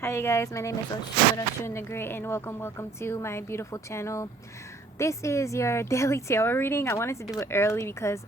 Hi you guys, my name is Oshun the Great, and welcome to my beautiful channel. This is your daily tarot reading. I wanted to do it early because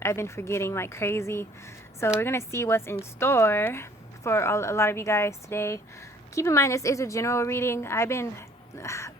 I've been forgetting like crazy. So we're gonna see what's in store for a lot of you guys today. Keep in mind this is a general reading. I've been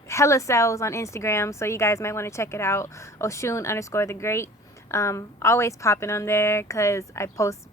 hella sales on Instagram, so you guys might want to check it out. Oshun_the Great. Always popping on there because I post.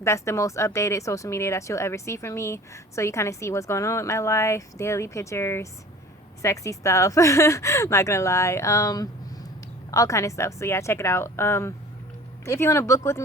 That's the most updated social media that you'll ever see from me, so you kind of see what's going on with my life, daily pictures, sexy stuff, not gonna lie, all kind of stuff. So yeah, check it out. If you want to book with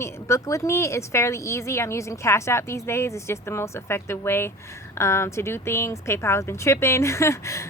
me, it's fairly easy. I'm using Cash App these days. It's just the most effective way to do things. PayPal has been tripping.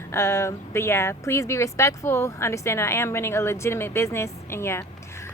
But yeah, please be respectful, understand that I am running a legitimate business, and yeah.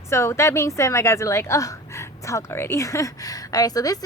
So with that being said, my guys are like, oh, talk already. All right, so this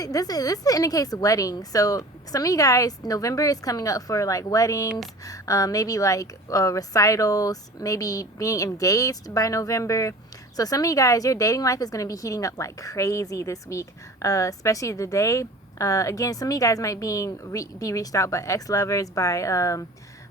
indicates weddings. So some of you guys, November is coming up for like weddings, maybe like recitals, maybe being engaged by November. So some of you guys, your dating life is going to be heating up like crazy this week, especially today. Again, some of you guys might be reached out by ex-lovers, by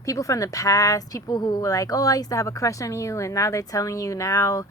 people from the past, people who were like, oh, I used to have a crush on you, and now they're telling you now.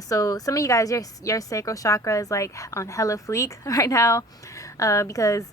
So some of you guys, your sacral chakra is like on hella fleek right now, because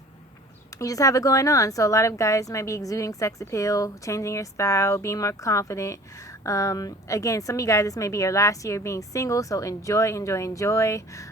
you just have it going on. So a lot of guys might be exuding sex appeal, changing your style, being more confident. Again, some of you guys, this may be your last year being single, so enjoy.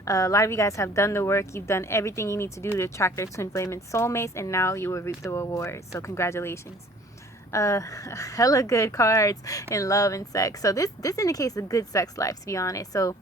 A lot of you guys have done the work. You've done everything you need to do to attract their twin flame and soulmates, and now you will reap the rewards. So congratulations. Hella good cards in love and sex. So this indicates a good sex life, to be honest. So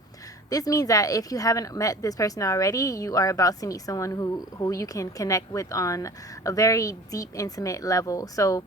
this means that if you haven't met this person already, you are about to meet someone who you can connect with on a very deep, intimate level. So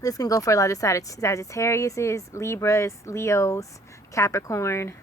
this can go for a lot of Sagittariuses, Libras, Leos, Capricorn,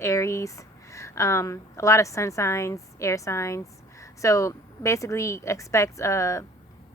Aries, a lot of sun signs, air signs. So basically expect a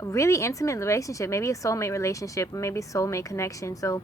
really intimate relationship, maybe a soulmate relationship, or maybe a soulmate connection. So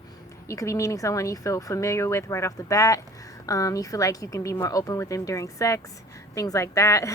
you could be meeting someone you feel familiar with right off the bat. You feel like you can be more open with them during sex, things like that.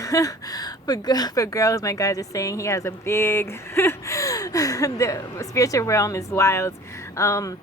for girls, my guy is saying he has a big the spiritual realm is wild. But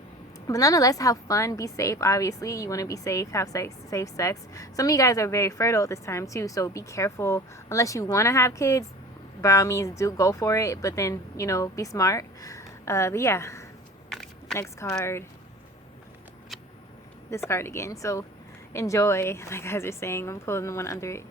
nonetheless, have fun, be safe. Obviously you want to be safe, have safe sex. Some of you guys are very fertile at this time too, so be careful. Unless you want to have kids, by all means do go for it, but then, you know, be smart. But yeah, next card, this card again. So enjoy, like guys are saying. I'm pulling the one under it.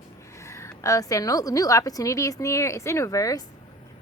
So no new opportunity is near. It's in reverse,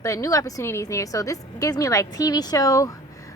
but new opportunity is near. So this gives me like TV show.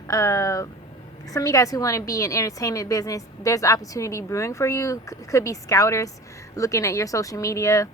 Some of you guys who want to be in entertainment business, there's an opportunity brewing for you. Could be scouters looking at your social media.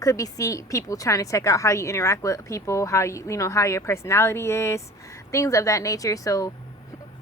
Could be people trying to check out how you interact with people, how how your personality is, things of that nature. So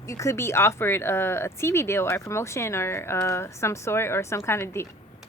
you could be offered a TV deal or a promotion or some sort, or some kind of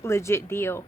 legit deal.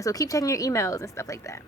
So keep checking your emails and stuff like that.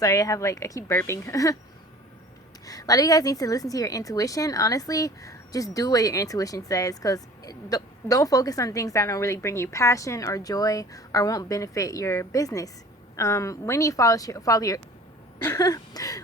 Sorry, I keep burping. A lot of you guys need to listen to your intuition. Honestly, just do what your intuition says, because don't focus on things that don't really bring you passion or joy or won't benefit your business. When you follow your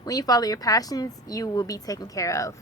when you follow your passions, you will be taken care of.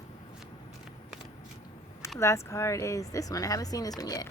Last card is this one. I haven't seen this one yet.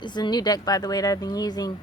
It's a new deck, by the way, that I've been using.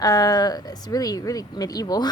It's really medieval.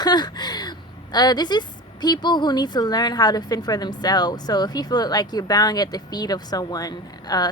This is people who need to learn how to fend for themselves. So if you feel like you're bowing at the feet of someone,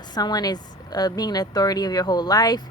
someone is being an authority of your whole life,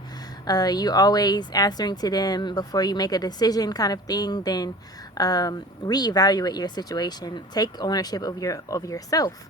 you're always answering to them before you make a decision, kind of thing, then reevaluate your situation. Take ownership of yourself.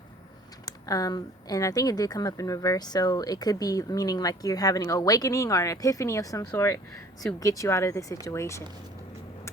And I think it did come up in reverse, so it could be meaning like you're having an awakening or an epiphany of some sort to get you out of the situation.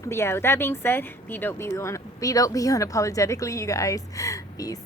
But yeah, with that being said, be dope, be unapologetically, you guys. Peace.